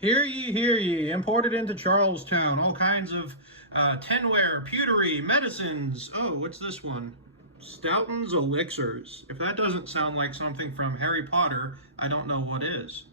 Hear ye, imported into Charlestown, all kinds of tinware, pewtery, medicines. Oh, what's this one? Stoughton's Elixirs. If that doesn't sound like something from Harry Potter, I don't know what is.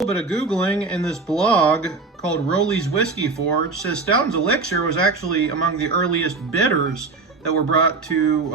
A little bit of Googling, in this blog called Rowley's Whiskey Forge says Stoughton's Elixir was actually among the earliest bitters that were brought to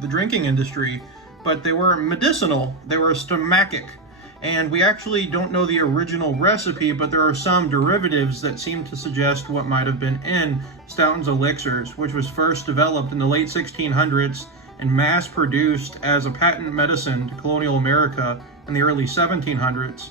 the drinking industry, but they were medicinal. They were stomachic. And we actually don't know the original recipe, but there are some derivatives that seem to suggest what might have been in Stoughton's Elixirs, which was first developed in the late 1600s and mass-produced as a patent medicine to colonial America in the early 1700s.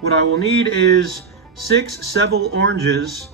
What I will need is 6 Seville oranges,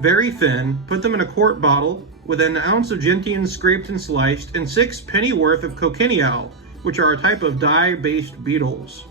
very thin, put them in a quart bottle with an ounce of gentian scraped and sliced, and 6 pennyworth of Cochineal, which are a type of dye-based beetles.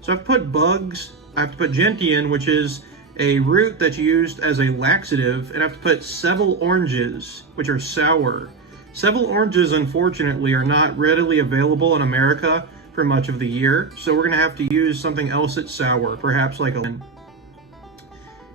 So I have to put bugs, I have to put gentian, which is a root that's used as a laxative, and I have to put Seville oranges, which are sour. Seville oranges, unfortunately, are not readily available in America for much of the year, so we're gonna have to use something else that's sour, perhaps like a lemon.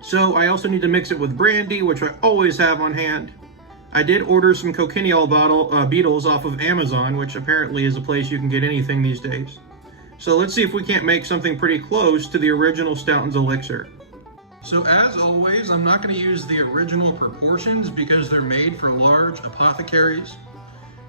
So I also need to mix it with brandy, which I always have on hand. I did order some Cochineal beetles off of Amazon, which apparently is a place you can get anything these days. So let's see if we can't make something pretty close to the original Stoughton's Elixir. So as always, I'm not going to use the original proportions because they're made for large apothecaries.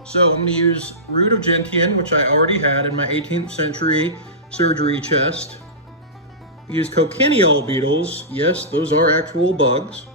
So I'm going to use root of gentian, which I already had in my 18th century surgery chest. Use Cochineal beetles. Yes, those are actual bugs.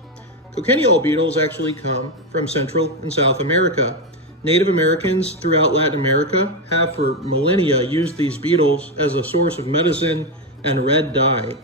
Cochineal beetles actually come from Central and South America. Native Americans throughout Latin America have for millennia used these beetles as a source of medicine and red dye.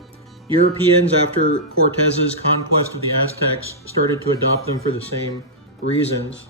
Europeans, after Cortez's conquest of the Aztecs, started to adopt them for the same reasons.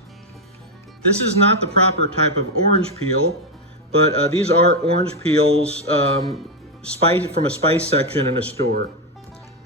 This is not the proper type of orange peel, but these are orange peels from a spice section in a store.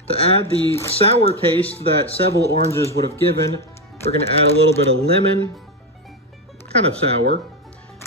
To add the sour taste that Seville oranges would have given, we're going to add a little bit of lemon, kind of sour,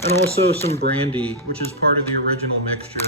and also some brandy, which is part of the original mixture.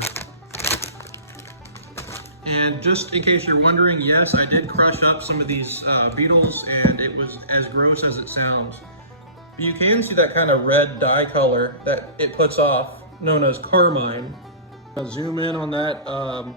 And just in case you're wondering, yes, I did crush up some of these beetles, and it was as gross as it sounds. But you can see that kind of red dye color that it puts off, known as carmine. I'll zoom in on that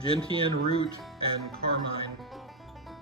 gentian root and carmine,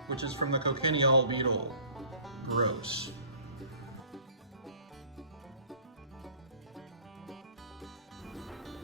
which is from the Cochineal beetle. Gross.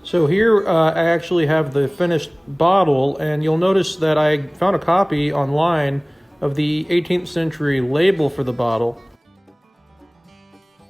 So here I actually have the finished bottle, and you'll notice that I found a copy online of the 18th century label for the bottle.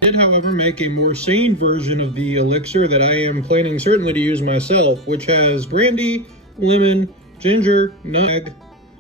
I did, however, make a more sane version of the elixir that I am planning certainly to use myself, which has brandy, lemon, ginger, nutmeg,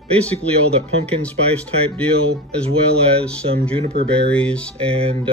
basically all the pumpkin spice type deal, as well as some juniper berries and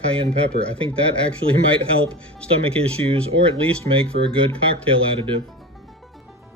cayenne pepper. I think that actually might help stomach issues, or at least make for a good cocktail additive.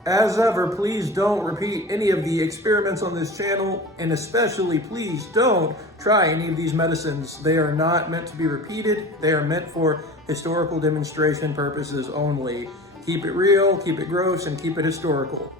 As ever, please don't repeat any of the experiments on this channel, and especially please don't try any of these medicines. They are not meant to be repeated. They are meant for historical demonstration purposes only. Keep it real, keep it gross, and keep it historical.